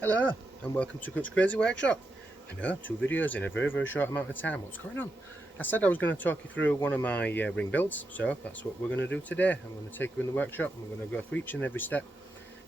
Hello and welcome to Kut's Crazy Workshop. I know, 2 videos in a very short amount of time. What's going on? I said I was going to talk you through one of my ring builds, so that's what we're going to do today. I'm going to take you in the workshop and we're going to go through each and every step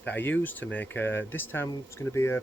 that I use to make this time it's going to be a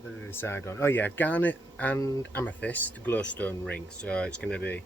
what did I decide on? Oh yeah, garnet and amethyst glowstone ring. So it's going to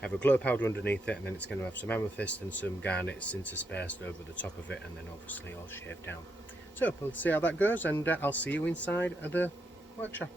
have a glow powder underneath it, and then it's going to have some amethyst and some garnets interspersed over the top of it, and then obviously all shaved down. So we'll see how that goes, and I'll see you inside of the workshop.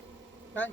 Bye.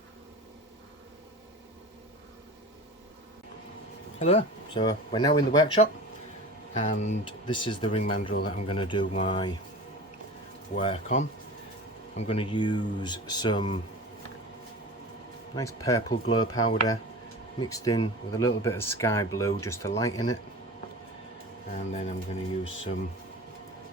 Hello, so we're now in the workshop, and this is the ring mandrel that I'm going to do my work on. I'm going to use some nice purple glow powder mixed in with a little bit of sky blue just to lighten it, and then I'm going to use some,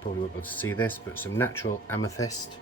probably won't be able to see this, but some natural amethyst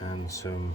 and some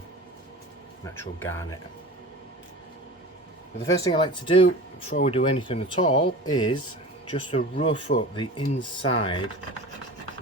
natural garnet. But the first thing I like to do before we do anything at all is just to rough up the inside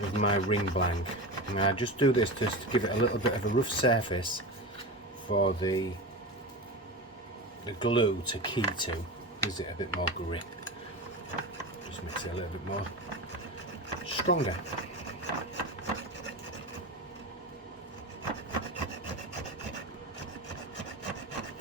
of my ring blank. And I just do this just to give it a little bit of a rough surface for the glue to key to, gives it a bit more grip, just makes it a little bit more stronger.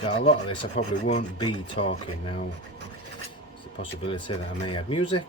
Now, a lot of this I probably won't be talking now. There's the possibility that I may add music.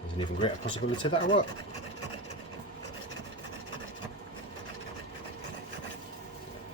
There's an even greater possibility that I won't.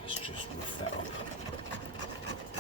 Let's just rough that up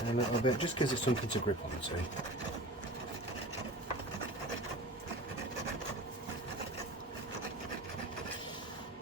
a little bit, just gives it something to grip onto.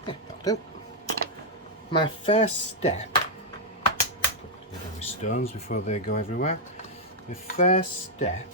Yeah, that'll do. My first step, my stones before they go everywhere. My first step,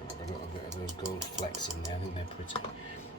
I've got a little bit of those gold flecks in there, I think they're pretty,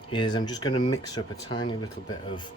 is I'm just going to mix up a tiny little bit of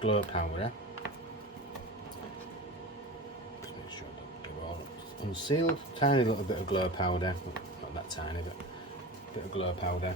glow powder. Just make sure that they're all unsealed. Tiny little bit of glow powder, not that tiny, but a bit of glow powder,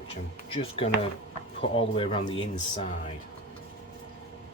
which I'm just going to put all the way around the inside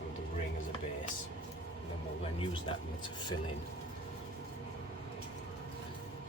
of the ring as a base. We'll then use that one to fill in.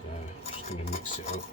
So I'm just going to mix it up.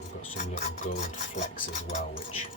We've got some little gold flecks as well, which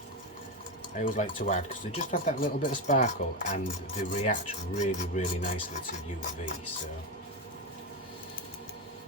I always like to add because they just have that little bit of sparkle and they react really nicely to UV. So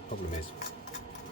problem is,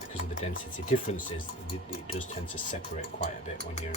because of the density differences, it does tend to separate quite a bit when you're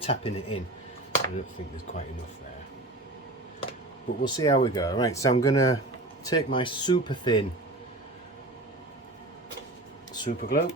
tapping it in. I don't think there's quite enough there, but we'll see how we go. Right, so I'm gonna take my super thin super glue.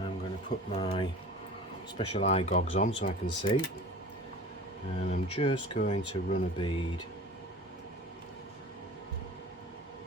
I'm going to put my special eye gogs on so I can see, and I'm just going to run a bead,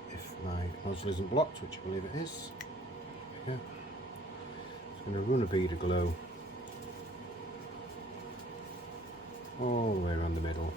if my nozzle isn't blocked, which I believe it is. There we go. Just going to run a bead of glue all the way around the middle.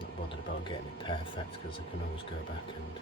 Not bothered about getting it perfect because I can always go back and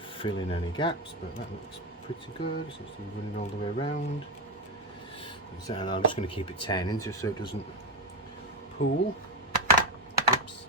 fill in any gaps, but that looks pretty good. So it's running all the way around. And I'm just going to keep it 10 inches so it doesn't pool. Oops.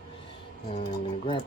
And I'm going to grab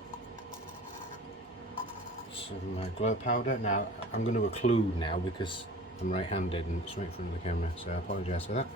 some of my glow powder. Now I'm going to occlude now because I'm right-handed and it's right in front of the camera, so I apologise for that.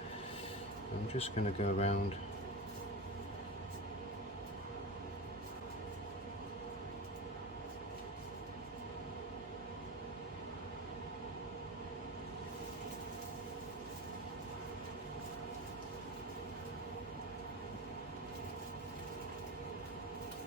I'm just going to go around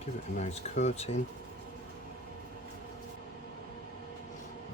give it a nice coating.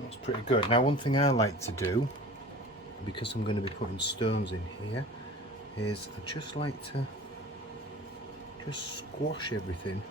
That's pretty good. Now, one thing I like to do, because I'm going to be putting stones in here, is I just like to just squash everything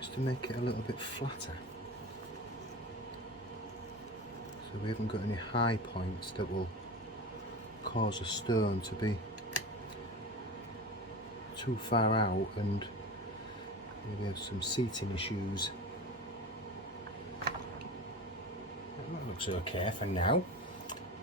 just to make it a little bit flatter. So we haven't got any high points that will cause a stone to be too far out and Maybe have some seating issues. That looks okay for now.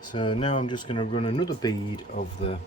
So now I'm just going to run another bead of the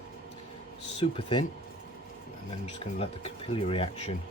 super thin, and then I'm just going to let the capillary action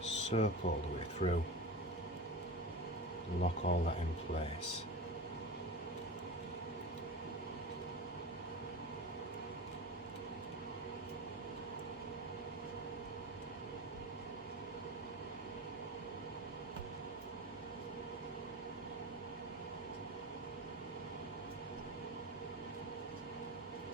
soak all the way through, lock all that in place.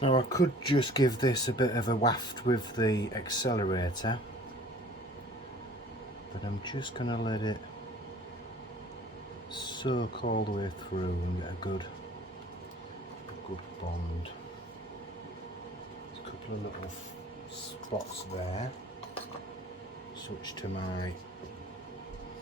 Now I could just give this a bit of a waft with the accelerator, but I'm just going to let it soak all the way through and get a good bond. There's a couple of little spots there. Switch to my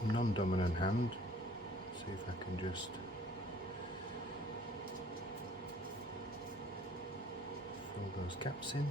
non-dominant hand, see if I can just those gaps in.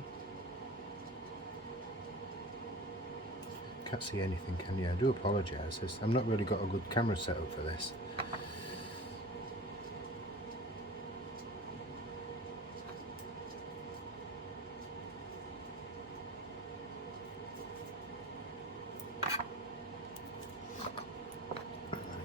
Can't see anything, can you? I do apologise. I've not really got a good camera setup for this.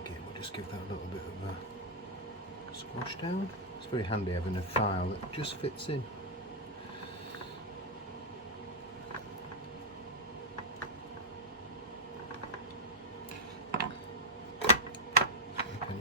Again, we'll just give that a little bit of a squash down. It's very handy having a file that just fits in.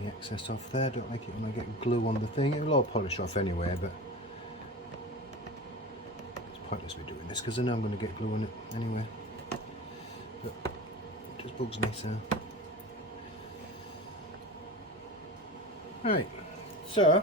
Excess off there, don't like it when I get glue on the thing. It'll all polish off anyway, but it's pointless me doing this because I know I'm going to get glue on it anyway. But it just bugs me, so. Right, so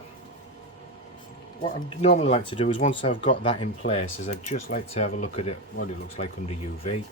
what I normally like to do is once I've got that in place is I'd just like to have a look at it, what it looks like under UV.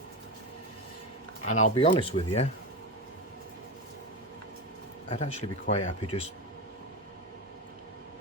And I'll be honest with you, I'd actually be quite happy just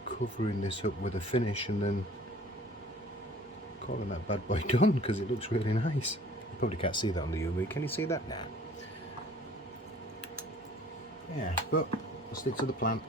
covering this up with a finish and then calling that bad boy done, because it looks really nice. You probably can't see that on the UV. Can you see that now? Yeah, but I'll stick to the plan.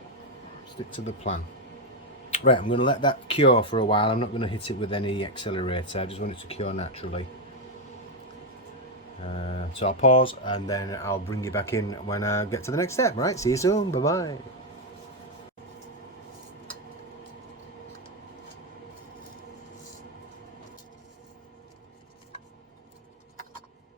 Stick to the plan. Right, I'm going to let that cure for a while. I'm not going to hit it with any accelerator. I just want it to cure naturally. So I'll pause and then I'll bring you back in when I get to the next step. Right, see you soon. Bye bye.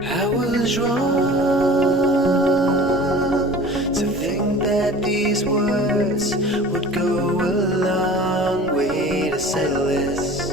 I was wrong to think that these words would go a long way to settle this.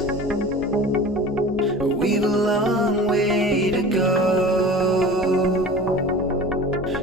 We've a long way to go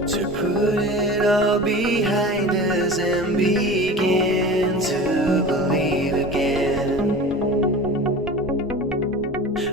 to put it all behind us and begin to believe again.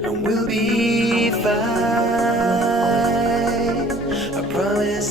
And we'll be fine.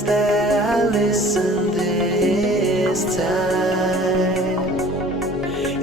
That I listen this time.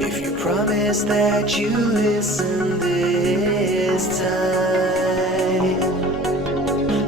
If you promise that you listen this time,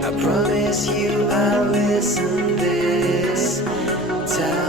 I promise you I'll listen this time.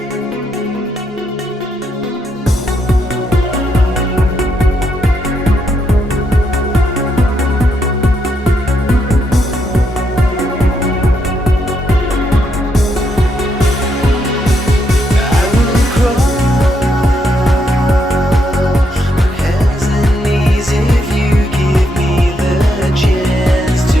Hands and knees if you give me the chance to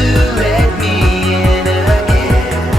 to let me in again.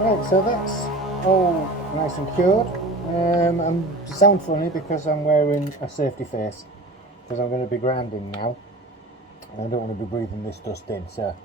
Right, so that's all nice and cured. I'm sound funny because I'm wearing a safety face because I'm going to be grinding now and I don't want to be breathing this dust in, so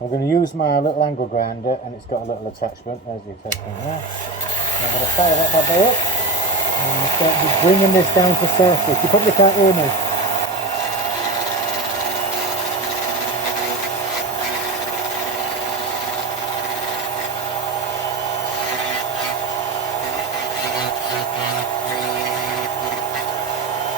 I'm going to use my little angle grinder, and it's got a little attachment. There's the attachment there. I'm going to fire that bad boy up and I'm going to start just bringing this down to surface. You probably can't hear me.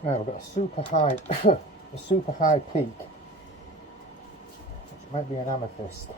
Right, we've got a super high, a super high peak, which might be an amethyst.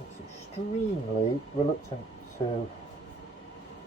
It's extremely reluctant to.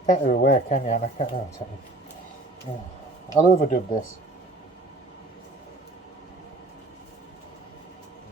Can't do away, can you? I can't. I'll overdub this.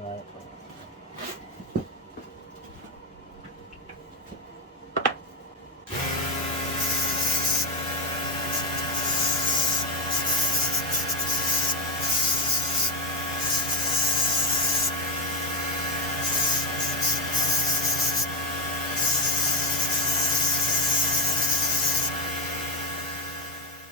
Right.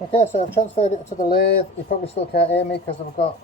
Okay, so I've transferred it to the lathe. You probably still can't hear me because I've got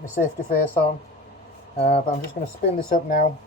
my safety face on, but I'm just going to spin this up now,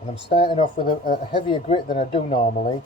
and I'm starting off with a heavier grit than I do normally,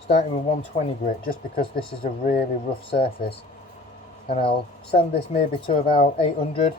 starting with 120 grit just because this is a really rough surface, and I'll sand this maybe to about 800,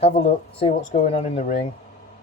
have a look, see what's going on in the ring,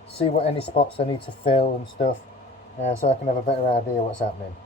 see what any spots I need to fill and stuff, so I can have a better idea what's happening.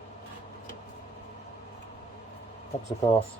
Helps, of course,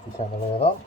if you turn the lathe on.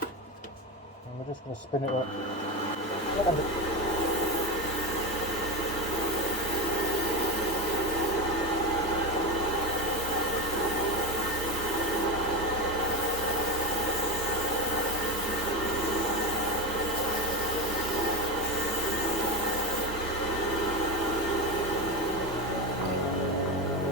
And we're just going to spin it up.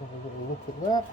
Have a little look at that.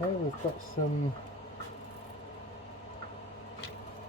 Okay, we've got some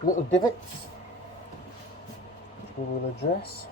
little divots which we will address.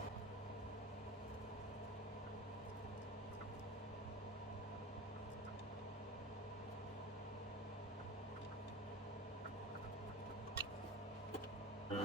Right,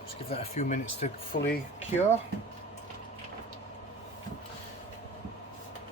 let's give that a few minutes to fully cure.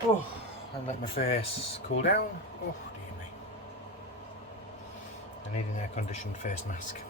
Oh, and let my face cool down. Oh dear me. I need an air-conditioned face mask.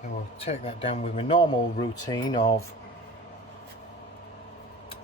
Then we'll take that down with my normal routine of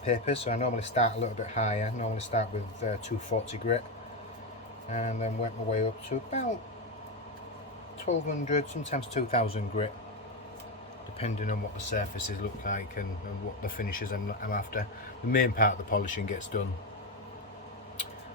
papers. So I normally start a little bit higher. Normally start with 240 grit, and then work my way up to about 1200, sometimes 2000 grit, depending on what the surfaces look like and what the finishes I'm after. The main part of the polishing gets done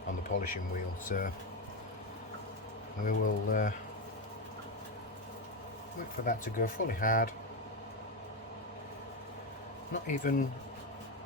on the polishing wheel, so we will wait for that to go fully hard. Not even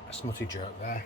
a smutty joke there,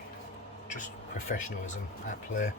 just professionalism at play.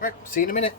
Right, see you in a minute.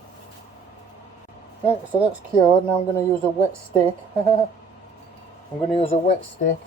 Right, so that's cured. Now I'm going to use a wet stick. I'm going to use a wet stick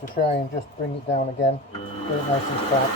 to try and just bring it down again. Get it nice and flat.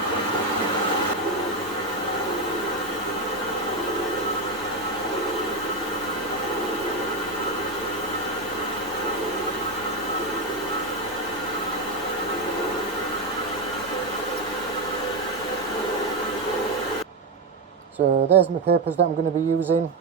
So there's my papers that I'm going to be using.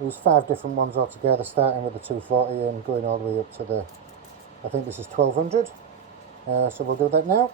Use 5 different ones altogether, starting with the 240 and going all the way up to the, I think this is 1200. So we'll do that now.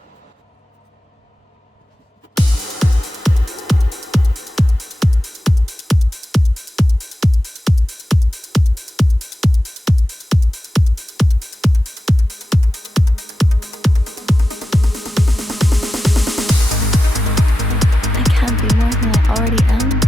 I can't be more than I already am.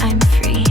I'm free.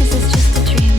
Is this just a dream?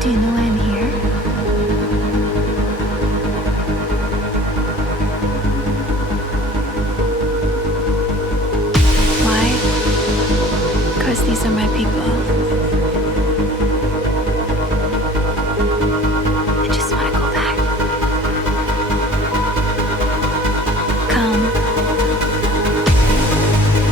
Do you know why I'm here? Why? Because these are my people. I just want to go back. Come.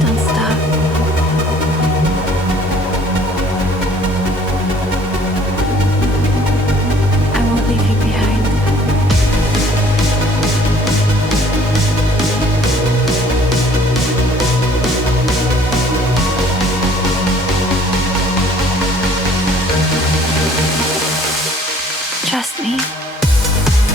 Don't stop.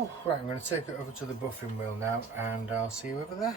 Oh, right, I'm going to take it over to the buffing wheel now, and I'll see you over there.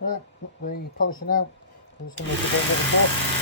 Right, put the polishing out. I'm just going to make a bit of a buff.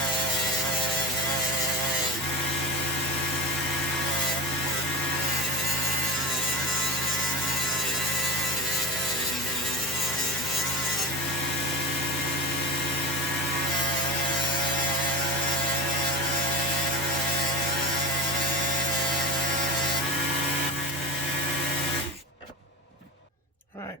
Right,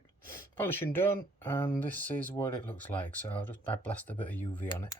polishing done, and this is what it looks like. So I'll just blast a bit of UV on it.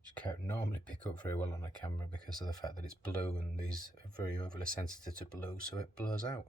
Which can't normally pick up very well on a camera because of the fact that it's blue, and these are very overly sensitive to blue, so it blurs out.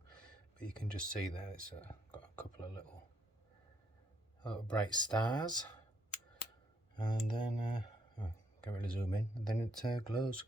But you can just see there it's got a couple of little bright stars, and then can't really zoom in, and then it glows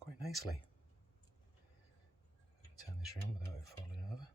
quite nicely. Turn this around without it falling over.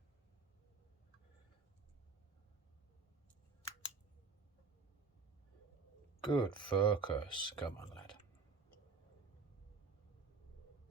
Good focus. Come on, lad.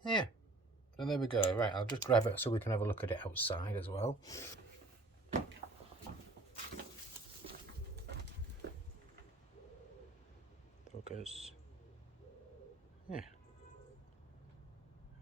Yeah. So there we go. Right, I'll just grab it so we can have a look at it outside as well. Focus. Yeah.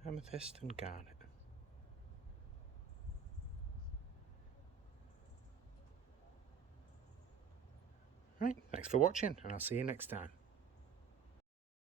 Amethyst and Garnet. Right, thanks for watching, and I'll see you next time.